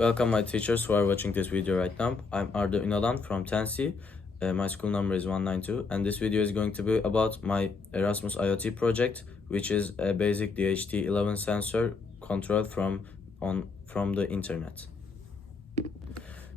Welcome my teachers who are watching this video right now. I'm Arda Ünalan from 10C. My school number is 192 and this video is going to be about my Erasmus IoT project, which is a basic DHT11 sensor controlled from the internet.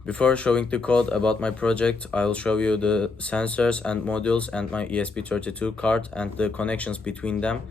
Before showing the code about my project, I will show you the sensors and modules and my ESP32 card and the connections between them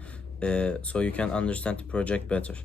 so you can understand the project better.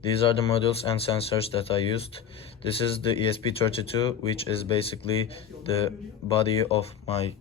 These are the modules and sensors that I used. This is the ESP32, which is basically the body of my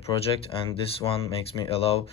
project, and this one makes me allow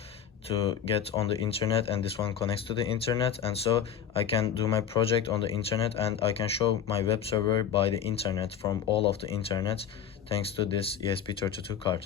to get on the internet, and this one connects to the internet, and so I can do my project on the internet and I can show my web server by the internet from all of the internet thanks to this ESP32 card.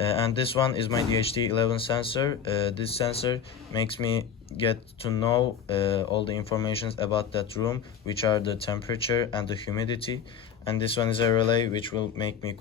And this one is my DHT11 sensor. This sensor makes me get to know all the informations about that room, which are the temperature and the humidity. And this one is a relay which will make me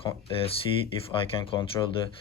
see if I can control the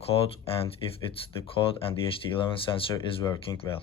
code and if it's the code and the DHT11 sensor is working well.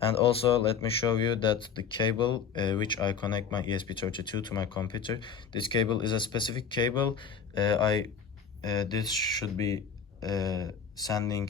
And also let me show you that the cable which I connect my ESP32 to my computer, this cable is a specific cable. This should be sending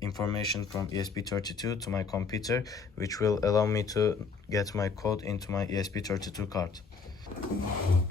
information from ESP32 to my computer, which will allow me to get my code into my ESP32 card.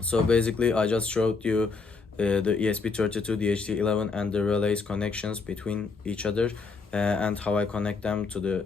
So basically I just showed you the ESP32, DHT11 and the relays connections between each other and how I connect them to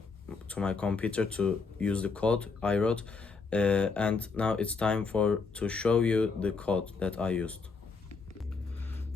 my computer to use the code I wrote, and now it's time to show you the code that I used.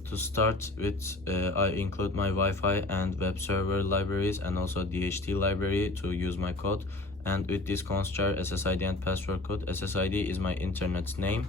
To start with, I include my Wi-Fi and web server libraries and also DHT library to use my code. And with this const-char SSID and password code, SSID is my internet's name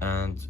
and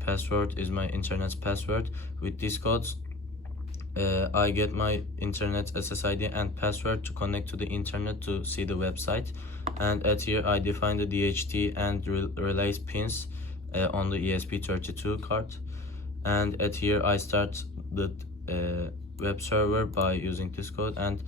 password is my internet's password. With these codes, I get my internet SSID and password to connect to the internet to see the website. And at here I define the DHT and relays pins on the ESP32 card, and at here I start the web server by using this code, and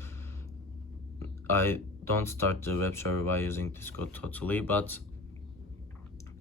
I don't start the web server by using this code totally, but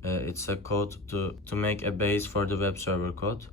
it's a code to make a base for the web server code.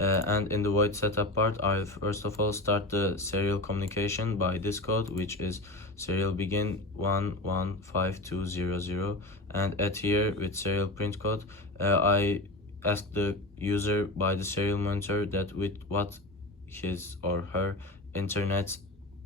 And in the void setup part, I first of all start the serial communication by this code, which is serial begin 115200, and at here with serial print code, I ask the user by the serial monitor that with what his or her internet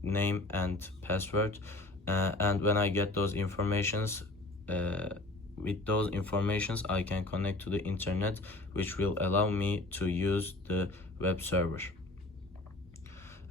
name and password, and when I get those informations, with those informations I can connect to the internet, which will allow me to use the web server.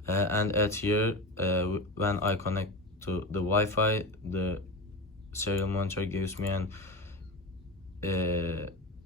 And at here, when I connect to the Wi-Fi, the serial monitor gives me an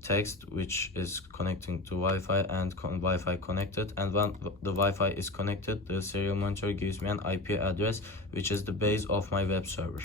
text which is connecting to Wi-Fi and Wi-Fi connected, and when the Wi-Fi is connected, the serial monitor gives me an IP address which is the base of my web server.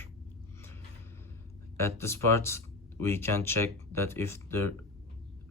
At this part we can check that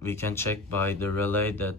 we can check by the relay that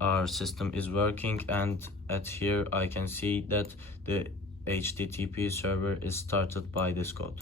our system is working, and at here I can see that the HTTP server is started by this code.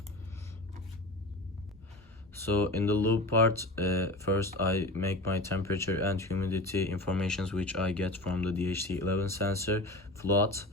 So in the loop part, first I make my temperature and humidity informations which I get from the DHT11 sensor float,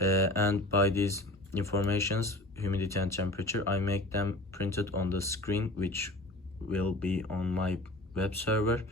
and by these informations, humidity and temperature, I make them printed on the screen which will be on my web server.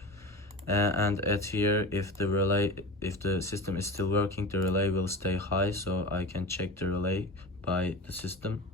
And at here, if the system is still working, the relay will stay high, so I can check the relay by the system.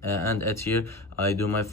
And at here I do my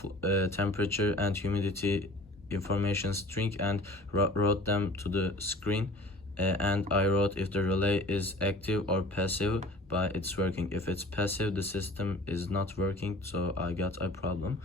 temperature and humidity information string and wrote them to the screen, and I wrote if the relay is active or passive by it's working. If it's passive, the system is not working, so I got a problem.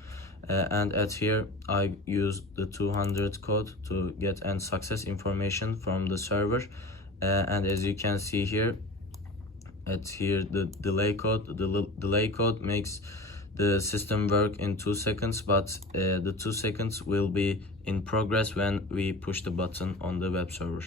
And at here I use the 200 code to get an success information from the server, and as you can see here, at here the delay code makes the system work in 2 seconds, but the 2 seconds will be in progress when we push the button on the web server.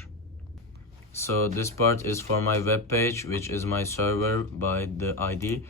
So this part is for my web page, which is my server by the ID.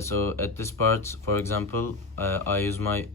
So at this part, for example, I use my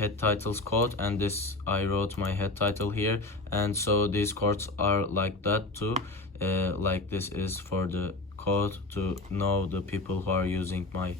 head titles code, and this I wrote my head title here, and so these codes are like that too. Like this is for the code to know the people who are using my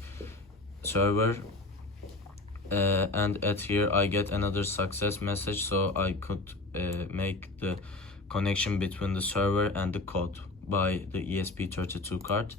server. And at here I get another success message, so I could make the connection between the server and the code by the ESP32 card.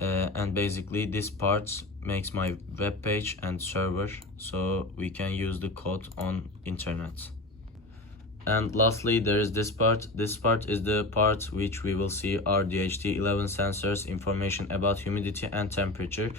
And basically this part makes my web page and server, so we can use the code on internet. And lastly, there is this part. This part is the part which we will see our DHT11 sensors information about humidity and temperature.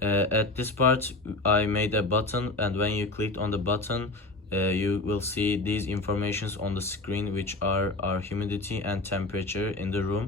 At this part I made a button, and when you clicked on the button you will see these informations on the screen, which are our humidity and temperature in the room.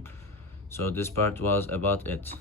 So this part was about it.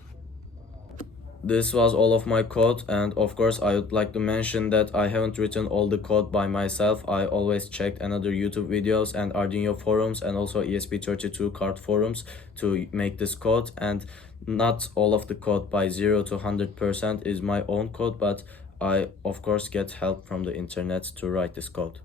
This was all of my code, and of course I would like to mention that I haven't written all the code by myself. I always checked another YouTube videos and Arduino forums and also ESP32 card forums to make this code, and not all of the code by 0 to 100% is my own code, but I of course get help from the internet to write this code.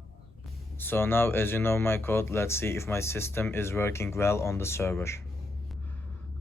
So now, as you know my code, let's see if my system is working well on the server.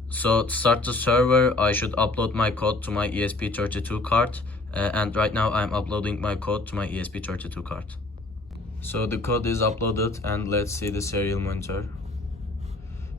So to start the server, I should upload my code to my ESP32 card, and right now I'm uploading my code to my ESP32 card. So the code is uploaded, and let's see the serial monitor.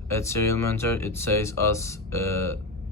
At serial monitor it says us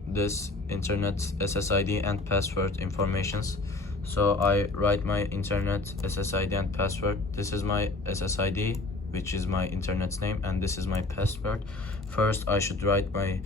this internet SSID and password informations. So I write my internet SSID and password. This is my SSID, which is my internet's name, and this is my password. First I should write my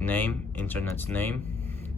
name, internet's name,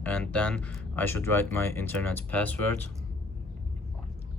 and then I should write my internet password.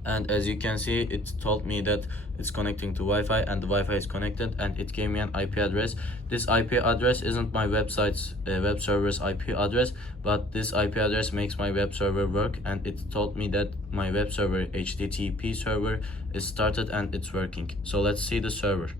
And as you can see, it told me that it's connecting to Wi-Fi, and the Wi-Fi is connected, and it gave me an IP address. This IP address isn't my website's web server's IP address, but this IP address makes my web server work, and it told me that my web server HTTP server is started and it's working. So let's see the server.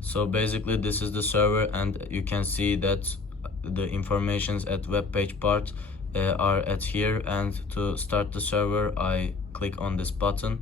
So basically this is the server, and you can see that the informations at web page part are at here. And to start the server I click on this button,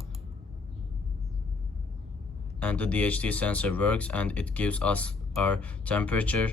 and the DHT sensor works, and it gives us our temperature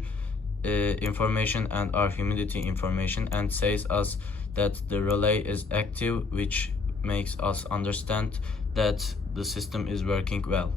information and our humidity information, and says us that the relay is active, which makes us understand that the system is working well.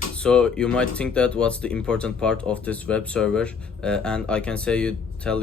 So you might think that what's the important part of this web server, and I can tell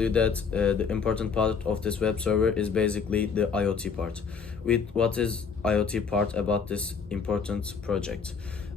you that the important part of this web server is basically the IoT part. With what is IoT part about this important project?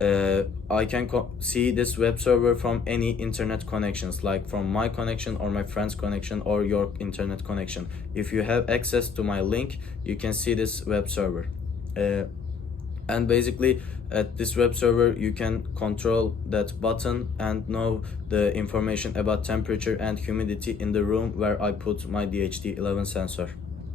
I can see this web server from any internet connections, like from my connection or my friend's connection or your internet connection. If you have access to my link, you can see this web server. And basically at this web server you can control that button and know the information about temperature and humidity in the room where I put my DHT11 sensor.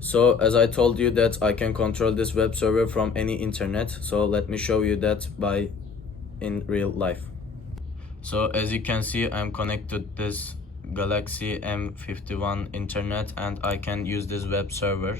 So as I told you that I can control this web server from any internet, so let me show you that in real life. So as you can see, I'm connected to this Galaxy M51 internet, and I can use this web server.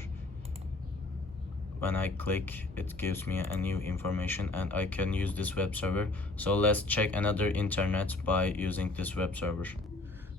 When I click, it gives me a new information, and I can use this web server. So let's check another internet by using this web server.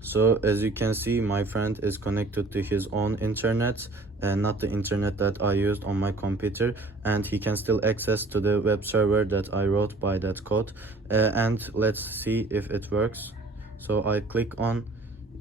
So as you can see, my friend is connected to his own internet and not the internet that I used on my computer, and he can still access to the web server that I wrote by that code. And let's see if it works. So I click on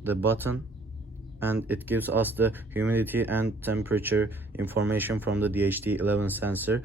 the button, and it gives us the humidity and temperature information from the DHT11 sensor,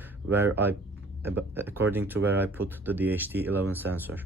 according to where I put the DHT11 sensor.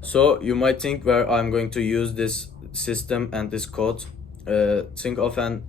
So you might think where I'm going to use this system and this code. Think of an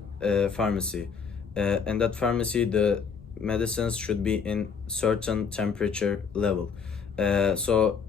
pharmacy. In that pharmacy, the medicines should be in certain temperature level. So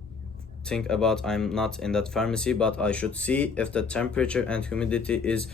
think about, I'm not in that pharmacy, but I should see if the temperature and humidity is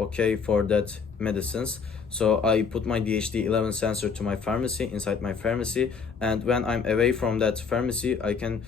okay for that medicines. So I put my DHT11 sensor to my pharmacy, inside my pharmacy, and when I'm away from that pharmacy, I can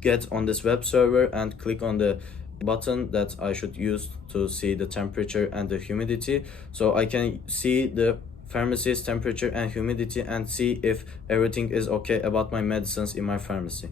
get on this web server and click on the button that I should use to see the temperature and the humidity. So I can see the pharmacy's temperature and humidity and see if everything is okay about my medicines in my pharmacy.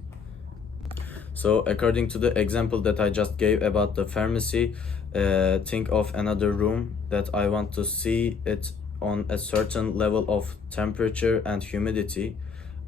So according to the example that I just gave about the pharmacy, think of another room that I want to see it on a certain level of temperature and humidity.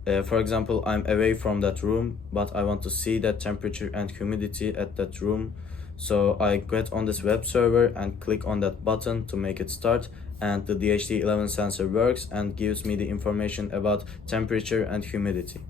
For example, I'm away from that room, but I want to see that temperature and humidity at that room. So I get on this web server and click on that button to make it start, and the DHT11 sensor works and gives me the information about temperature and humidity.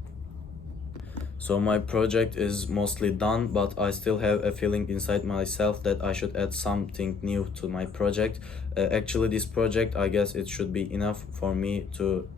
So my project is mostly done, but I still have a feeling inside myself that I should add something new to my project. Actually, this project, I guess it should be enough for me to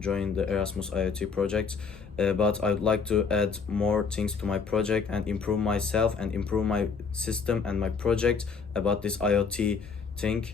join the Erasmus IoT project. But I would like to add more things to my project and improve myself and improve my system and my project about this IoT thing.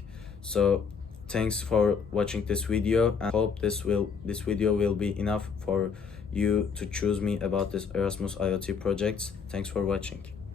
So thanks for watching this video, and hope this video will be enough for you to choose me about this Erasmus IoT projects. Thanks for watching.